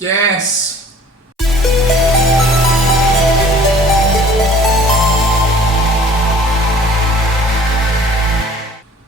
Yes!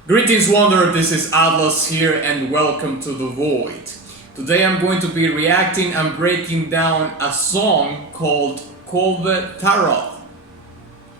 Greetings Wanderer, this is Atlas here and welcome to The Void. Today I'm going to be reacting and breaking down a song called Kulve Taroth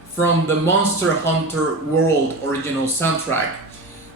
from the Monster Hunter World original soundtrack.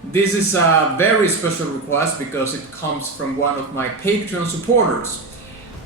This is a very special request because it comes from one of my Patreon supporters,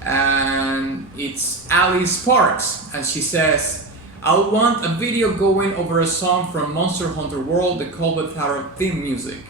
and it's Ali Sparks, and she says, "I want a video going over a song from Monster Hunter World, the Kulve Taroth theme music.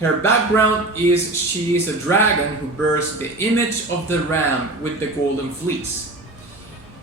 Her background is she is a dragon who bears the image of the ram with the golden fleece.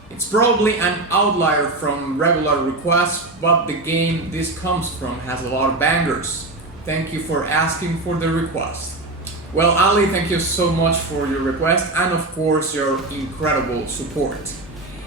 It's probably an outlier from regular requests, but the game this comes from has a lot of bangers. Thank you for asking for the request." Well, Ali, thank you so much for your request and of course your incredible support.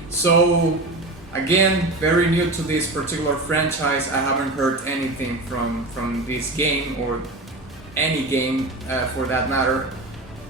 So, again, very new to this particular franchise. I haven't heard anything from this game or any game for that matter,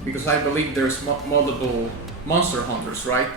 because I believe there's multiple Monster Hunters, right?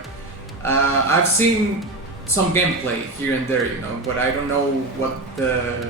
I've seen some gameplay here and there, but I don't know what the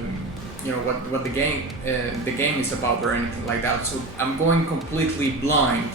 what the game is about or anything like that. So I'm going completely blind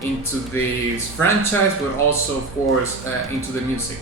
into this franchise, but also of course into the music.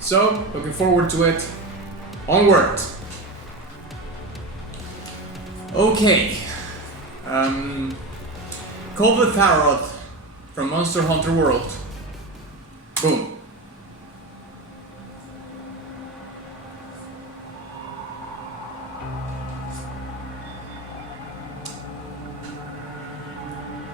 So looking forward to it. Onward. Okay. Kulve Taroth from Monster Hunter World. Boom.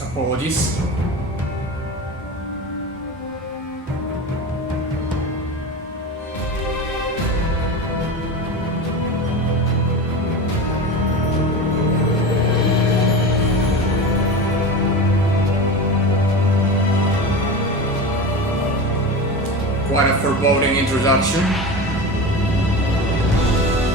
Apologies. Quite a foreboding introduction.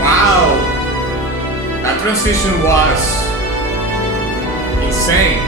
Wow! That transition was insane.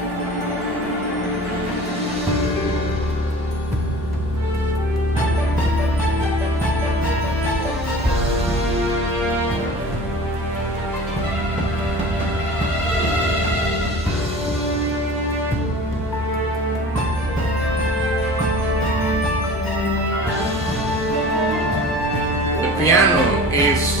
Piano is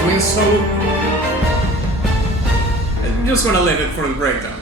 doing so. I'm just gonna leave it for the breakdown.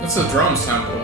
That's a drum sample.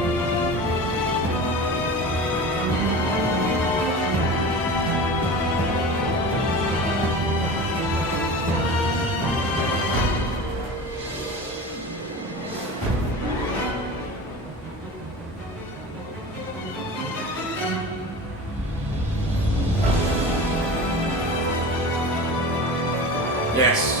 Yes.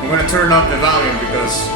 I'm gonna turn up the volume because...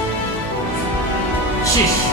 Sheesh.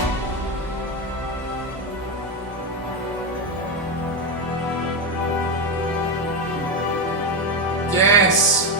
Yes.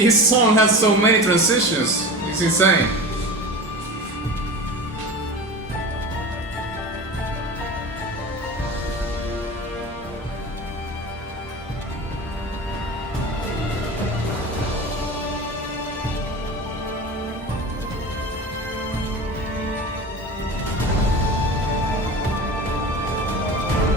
This song has so many transitions. It's insane.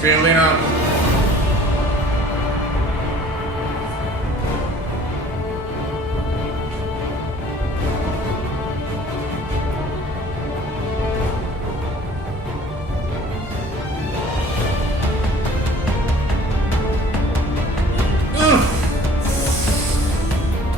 Building up.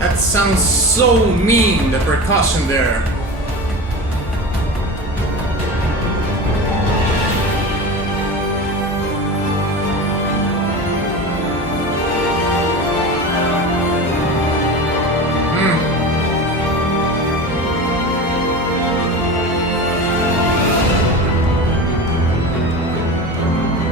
That sounds so mean, the percussion there.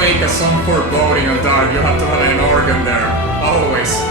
Make a song for boating on dark, you have to have an organ there, always.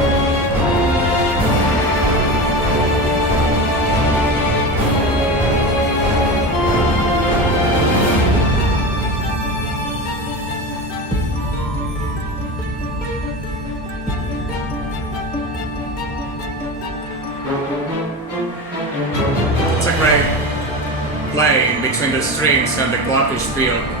Playing between the strings and the glockenspiel.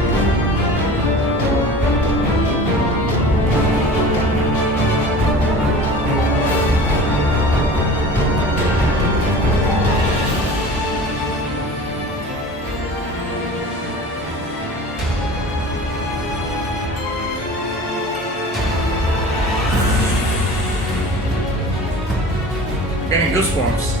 Getting goosebumps.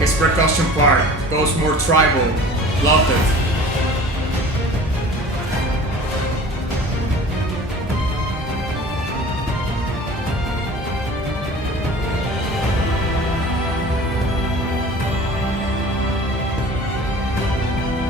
His percussion part goes more tribal. Loved it.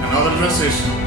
Another transition.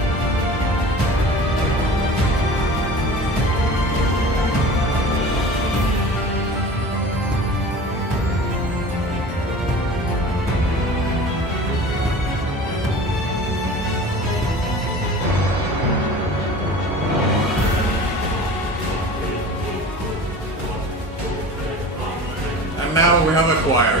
Now we have a choir.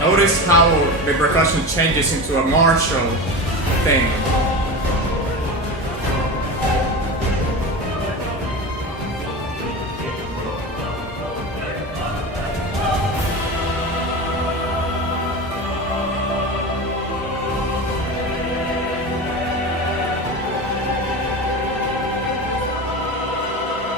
Notice how the percussion changes into a martial thing.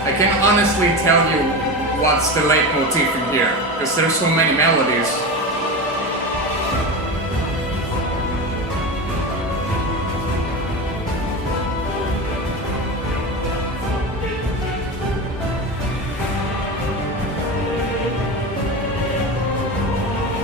I can honestly tell you what's the leitmotif in here, because there's so many melodies.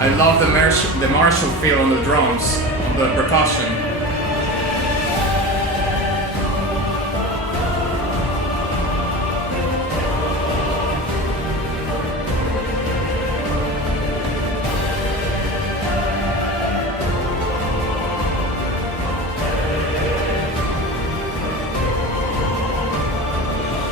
I love the martial feel on the drums, on the percussion.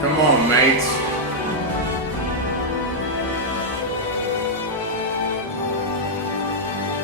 Come on, mate.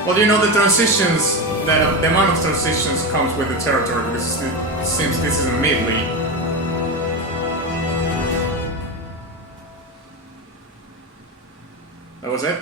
Well, you know the transitions, the amount of transitions comes with the territory, because since this is a medley. That was it?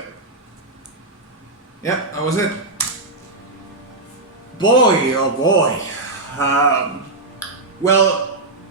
Yeah, that was it. Boy, oh boy. Well,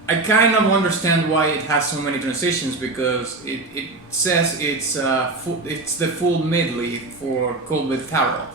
I kind of understand why it has so many transitions, because it says it's the full medley for Kulve Taroth.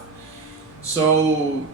So,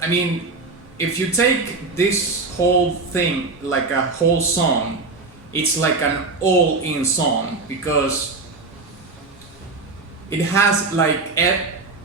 I mean, if you take this whole thing like a whole song, it's like an all-in song, because it has like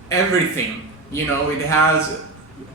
everything, you know. It has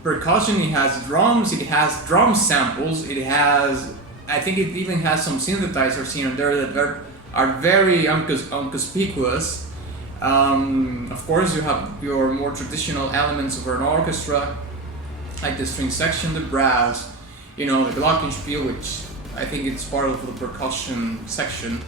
percussion, it has drums, it has drum samples, it has, I think it even has some synthesizers here and there that are very inconspicuous. Of course, you have your more traditional elements of an orchestra, like the string section, the brass, you know, the glockenspiel, which I think it's part of the percussion section,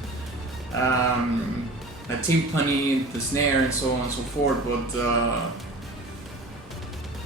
the timpani, the snare, and so on and so forth. But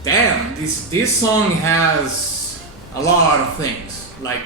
damn, this song has a lot of things, like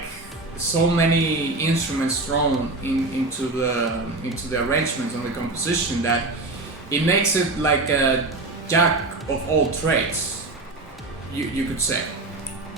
so many instruments thrown into the arrangements and the composition, that it makes it like a jack of all trades, you could say.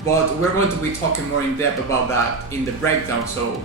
But we're going to be talking more in depth about that in the breakdown, so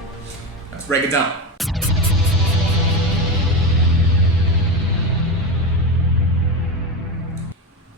let's break it down.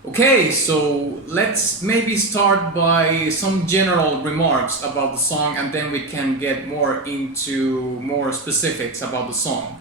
Okay, so let's maybe start by some general remarks about the song, and then we can get more into more specifics about the song.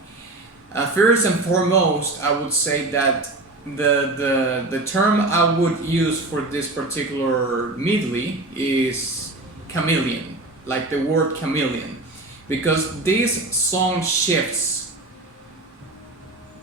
First and foremost, I would say that the term I would use for this particular medley is chameleon, like the word chameleon, because this song shifts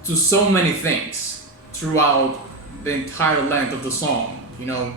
to so many things throughout the entire length of the song. You know,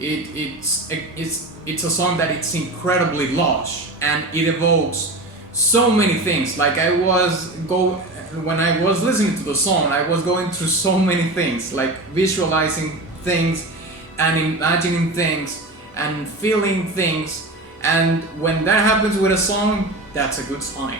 it's a song that it's incredibly lush and it evokes so many things. Like when I was listening to the song, I was going through so many things, like visualizing things and imagining things and feeling things. And when that happens with a song, that's a good sign.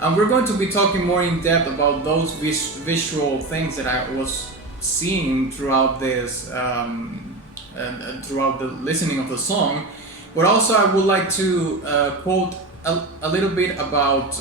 And we're going to be talking more in depth about those visual things that I was seeing throughout this, throughout the listening of the song. But also, I would like to quote a little bit about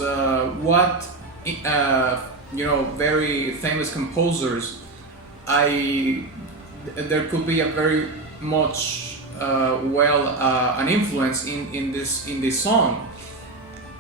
what very famous composers. There could be a very much an influence in this song.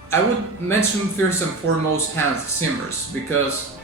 I would mention first and foremost Hans Zimmer's, because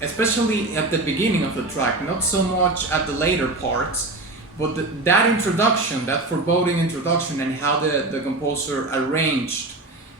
especially at the beginning of the track, not so much at the later parts, but that introduction, that foreboding introduction, and how the composer arranged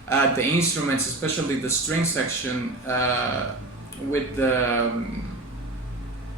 the instruments, especially the string section, with the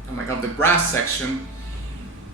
the brass section,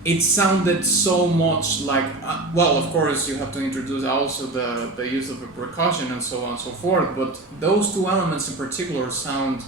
it sounded so much like, well, of course you have to introduce also the use of the percussion and so on and so forth, but those two elements in particular sound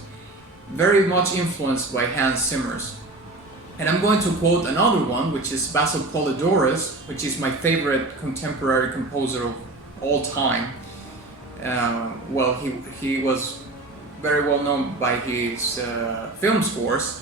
very much influenced by Hans Zimmer's. And I'm going to quote another one, which is Basil Polydorus, which is my favorite contemporary composer of all time. He was very well known by his film scores.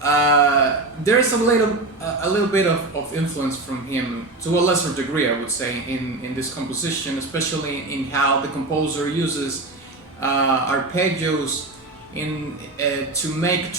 There's a little bit of influence from him, to a lesser degree, I would say, in this composition, especially in how the composer uses arpeggios to make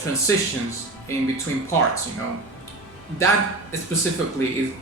transitions in between parts. You know, that specifically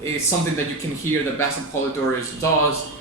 is something that you can hear that Basil Polydorus does.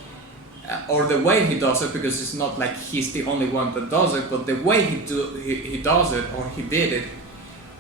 Or the way he does it, because it's not like he's the only one that does it, but the way he does it, or he did it,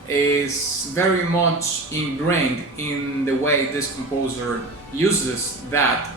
is very much ingrained in the way this composer uses that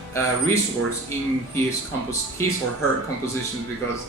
resource in his or her compositions, because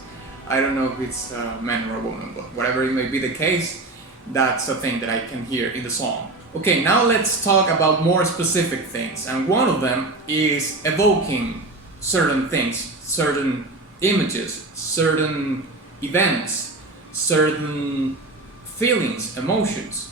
I don't know if it's a man or a woman, but whatever it may be the case, that's a thing that I can hear in the song. Okay, now let's talk about more specific things, and one of them is evoking certain things, certain images, certain events, certain feelings, emotions.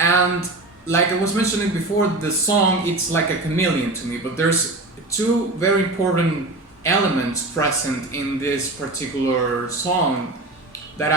And like I was mentioning before, the song, it's like a chameleon to me, but there's two very important elements present in this particular song that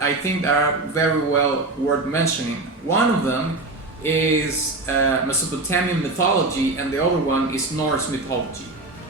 I think are very well worth mentioning. One of them is Mesopotamian mythology, and the other one is Norse mythology.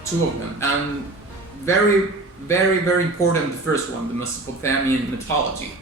Two of them, and very, very, very important, the first one, the Mesopotamian mythology.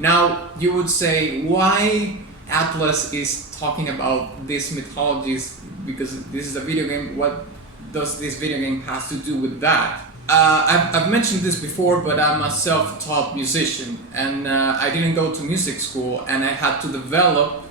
Now, you would say, why Atlas is talking about these mythologies, because this is a video game, what does this video game have to do with that? I've mentioned this before, but I'm a self-taught musician, and I didn't go to music school, and I had to develop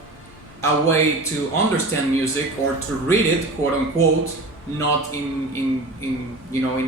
a way to understand music, or to read it, quote unquote, not in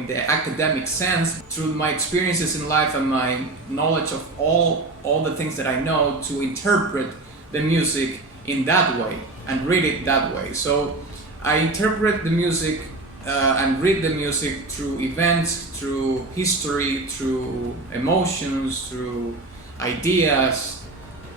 the academic sense, through my experiences in life and my knowledge of all the things that I know, to interpret the music in that way and read it that way. So I interpret the music and read the music through events, through history, through emotions, through ideas,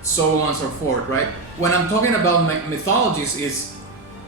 so on and so forth, right? When I'm talking about mythologies, is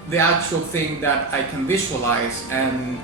the actual thing that I can visualize and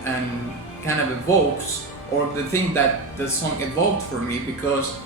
kind of evokes, or the thing that the song evoked for me, because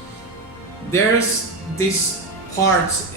there's these parts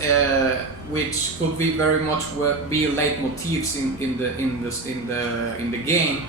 which could be very much be leitmotifs in the game,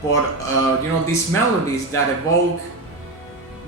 but these melodies that evoke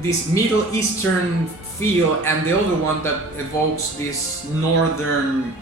this Middle Eastern feel, and the other one that evokes this Northern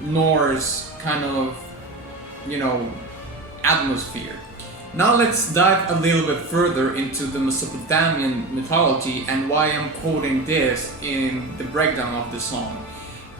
Norse kind of atmosphere. Now let's dive a little bit further into the Mesopotamian mythology and why I'm quoting this in the breakdown of the song.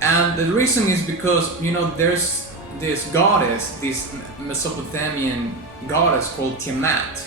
And the reason is because, there's this goddess, this Mesopotamian goddess called Tiamat.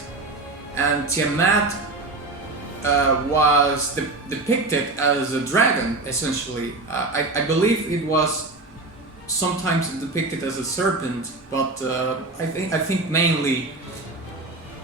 And Tiamat was depicted as a dragon, essentially. I believe it was sometimes depicted as a serpent, but I think mainly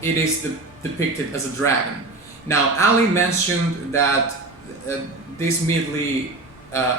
it is depicted as a dragon. Now, Ali mentioned that this medley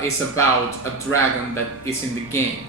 is about a dragon that is in the game.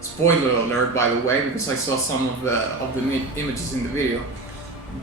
Spoiler alert, by the way, because I saw some of the images in the video.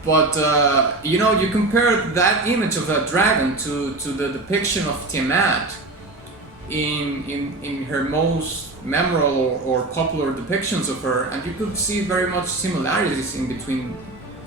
But you compare that image of that dragon to the depiction of Tiamat in her most memorable or popular depictions of her, and you could see very much similarities in between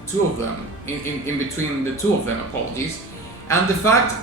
two of them, in between the two of them, apologies. And the fact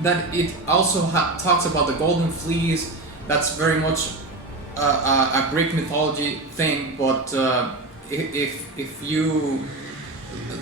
that it also talks about the golden fleece, that's very much a Greek mythology thing, but if you,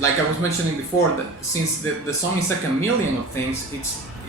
like I was mentioning before, that since the song is a chameleon of things,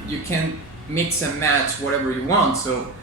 you can mix and match whatever you want. So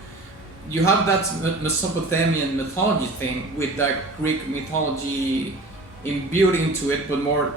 you have that Mesopotamian mythology thing with that Greek mythology imbued into it, but more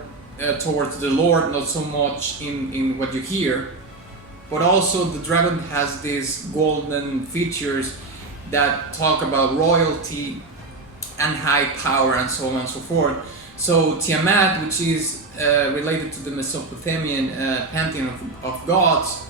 towards the Lord, not so much in what you hear. But also the dragon has these golden features that talk about royalty and high power and so on and so forth. So Tiamat, which is related to the Mesopotamian pantheon of gods,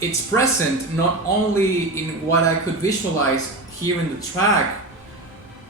it's present not only in what I could visualize here in the track,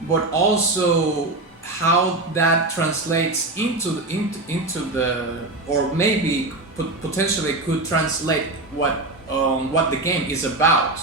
but also how that translates into the, or maybe potentially could translate what the game is about.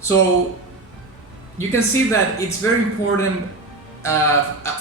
So you can see that it's very important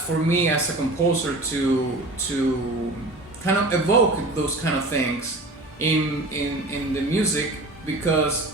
for me as a composer to kind of evoke those kind of things in the music, because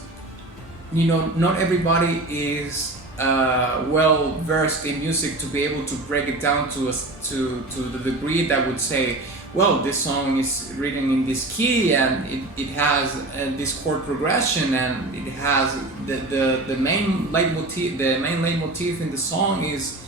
not everybody is well versed in music to be able to break it down to the degree that would say, well, this song is written in this key and it has this chord progression and it has the main leitmotif in the song is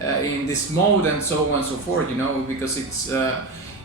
in this mode and so on and so forth, because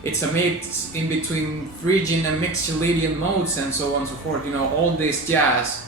it's a mix in between Phrygian and Mixolydian modes and so on and so forth, all this jazz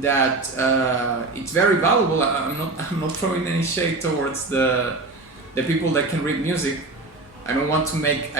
that it's very valuable. I'm not throwing any shade towards the people that can read music. I want to make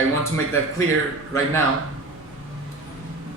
that clear right now.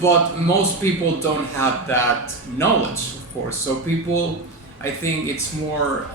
But most people don't have that knowledge, of course. So people, I think it's more,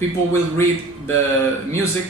people will read the music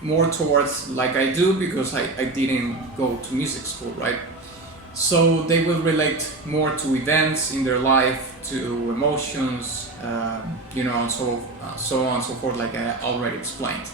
more towards like I do, because I didn't go to music school, right? So they will relate more to events in their life, to emotions, and so on and so forth, like I already explained.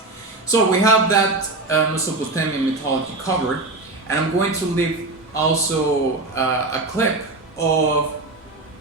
So we have that Mesopotamian mythology covered, and I'm going to leave also a clip of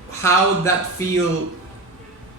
how that feel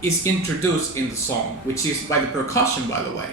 is introduced in the song, which is by the percussion, by the way.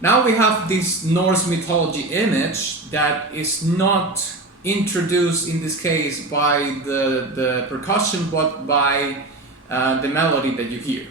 Now we have this Norse mythology image that is not introduced in this case by the percussion, but by the melody that you hear.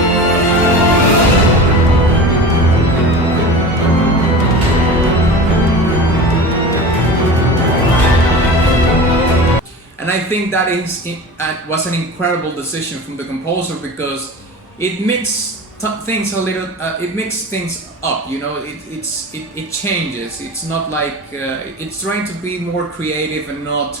And I think that was an incredible decision from the composer, because it mixes things a little. It mixes things up. It changes. It's not like it's trying to be more creative and not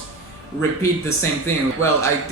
repeat the same thing. Well, I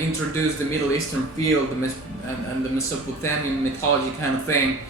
introduced the Middle Eastern feel, and the Mesopotamian mythology kind of thing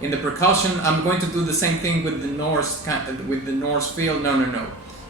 in the percussion. I'm going to do the same thing with the Norse feel. No.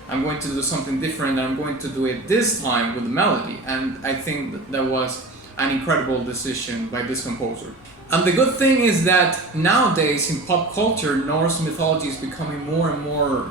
I'm going to do something different. I'm going to do it this time with the melody, and I think that was an incredible decision by this composer. And the good thing is that nowadays in pop culture, Norse mythology is becoming more and more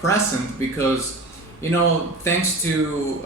present because, thanks to,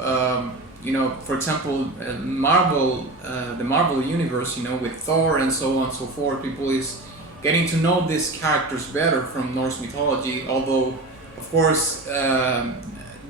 for example, the Marvel universe, with Thor and so on and so forth, people is getting to know these characters better from Norse mythology, although, of course,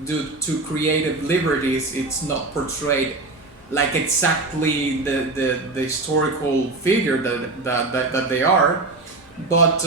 due to creative liberties, it's not portrayed like exactly the historical figure that they are, but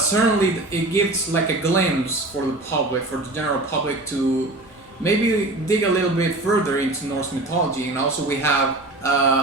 certainly it gives like a glimpse for the public, for the general public, to maybe dig a little bit further into Norse mythology. And also we have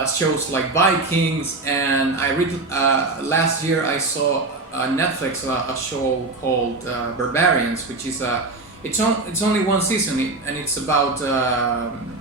shows like Vikings, and I read last year I saw Netflix a show called Barbarians, which is it's only one season, and it's about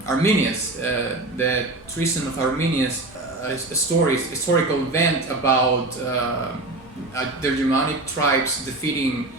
Arminius, the treason of Arminius, a historical event about the Germanic tribes defeating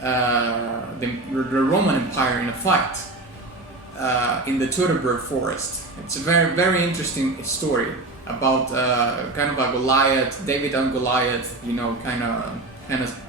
the Roman Empire in a fight in the Teutoburg forest. It's a very, very interesting story about kind of a Goliath, David and Goliath, kind of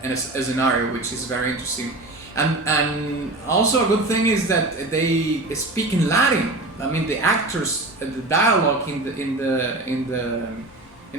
a scenario, which is very interesting. And also a good thing is that they speak in Latin. I mean, the actors, the dialogue in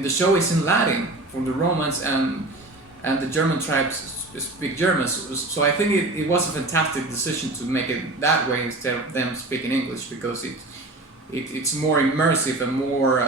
the show is in Latin from the Romans, and the German tribes speak German. So I think it was a fantastic decision to make it that way instead of them speaking English, because it's more immersive and more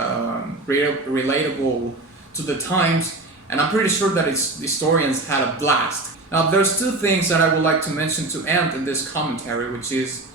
relatable to the times. And I'm pretty sure that its historians had a blast. Now, there's two things that I would like to mention to end in this commentary, which is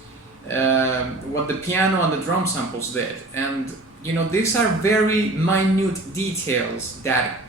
what the piano and the drum samples did. And, these are very minute details that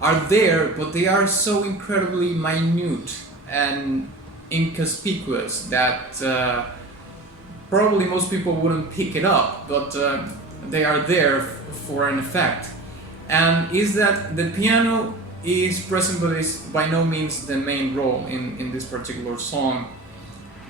are there, but they are so incredibly minute and inconspicuous that probably most people wouldn't pick it up, but they are there for an effect. And is that the piano is present, but is by no means the main role in this particular song.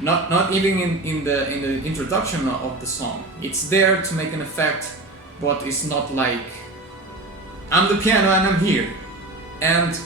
Not even in the introduction of the song. It's there to make an effect, but it's not like I'm the piano and I'm here. And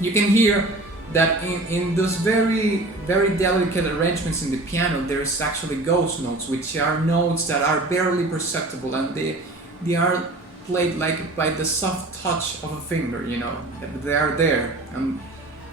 you can hear that in those very, very delicate arrangements in the piano, there's actually ghost notes, which are notes that are barely perceptible, and they are played like by the soft touch of a finger, they are there.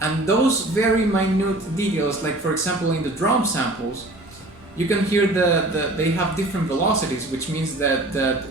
And those very minute details, like for example in the drum samples, you can hear they have different velocities, which means that the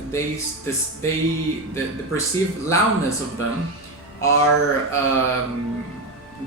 perceived loudness of them are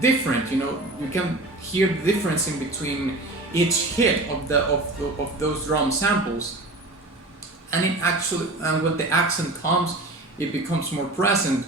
different. You can hear the difference in between each hit of those drum samples. And when the accent comes, it becomes more present.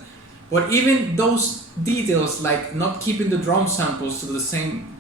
But even those details, like not keeping the drum samples to the same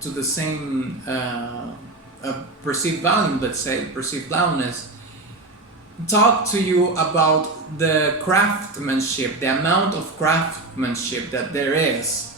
perceived volume, let's say, perceived loudness, talk to you about the craftsmanship, the amount of craftsmanship that there is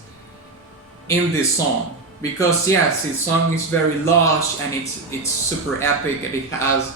in this song. Because yes, this song is very lush and it's super epic, and it has,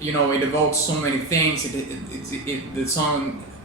it evokes so many things. The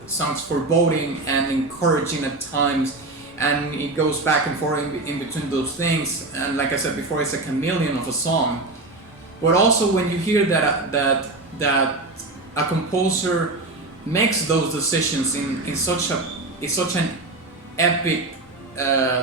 song's foreboding and encouraging at times, and it goes back and forth in between those things. And like I said before, it's a chameleon of a song. But also when you hear that a composer makes those decisions in such an epic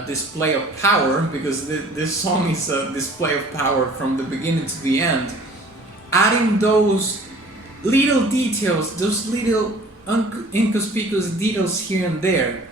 display of power, because this song is a display of power from the beginning to the end. Adding those little details, those little inconspicuous details here and there,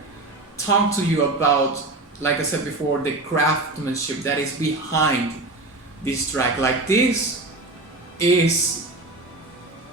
talk to you about, like I said before, the craftsmanship that is behind this track. Like, this is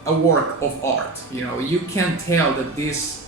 a work of art. You can tell that this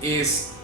is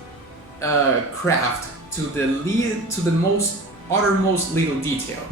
craft to the most uttermost little detail.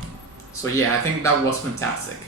So yeah, I think that was fantastic.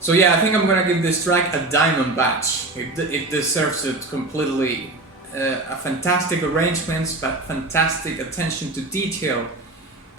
So yeah, I think I'm gonna give this track a diamond badge. It deserves it completely. A fantastic arrangements, but fantastic attention to detail.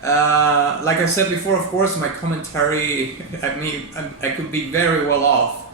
Like I said before, of course, my commentary, I could be very well off.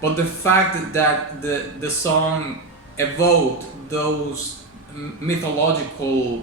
But the fact that the song evoked those mythological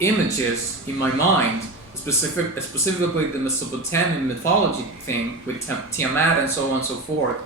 images in my mind, specifically the Mesopotamian mythology thing with Tiamat and so on and so forth,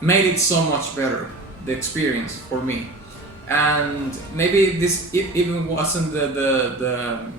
made it so much better, the experience for me. And maybe this even wasn't the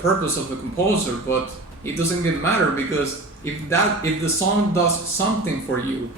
purpose of the composer, but it doesn't even matter, because if the song does something for you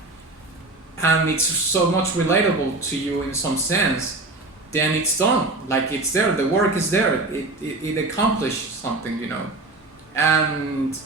and it's so much relatable to you in some sense, then it's done. Like, it's there, the work is there, it accomplished something, and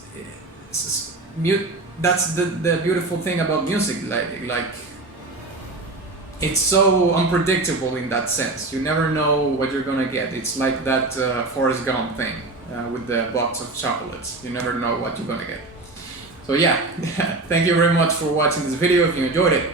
that's the beautiful thing about music. Like it's so unpredictable in that sense. You never know what you're gonna get. It's like that Forrest Gump thing with the box of chocolates. You never know what you're gonna get. So yeah, thank you very much for watching this video. If you enjoyed it,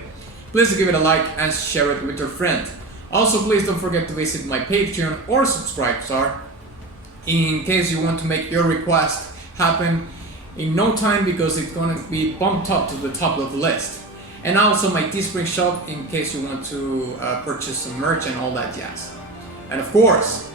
please give it a like and share it with your friend. Also, please don't forget to visit my Patreon or subscribe star in case you want to make your request happen in no time, because it's gonna be bumped up to the top of the list. And also my Teespring shop in case you want to purchase some merch and all that jazz. And of course,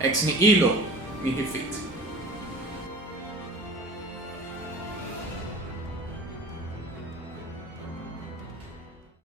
ex nihilo mihi fit.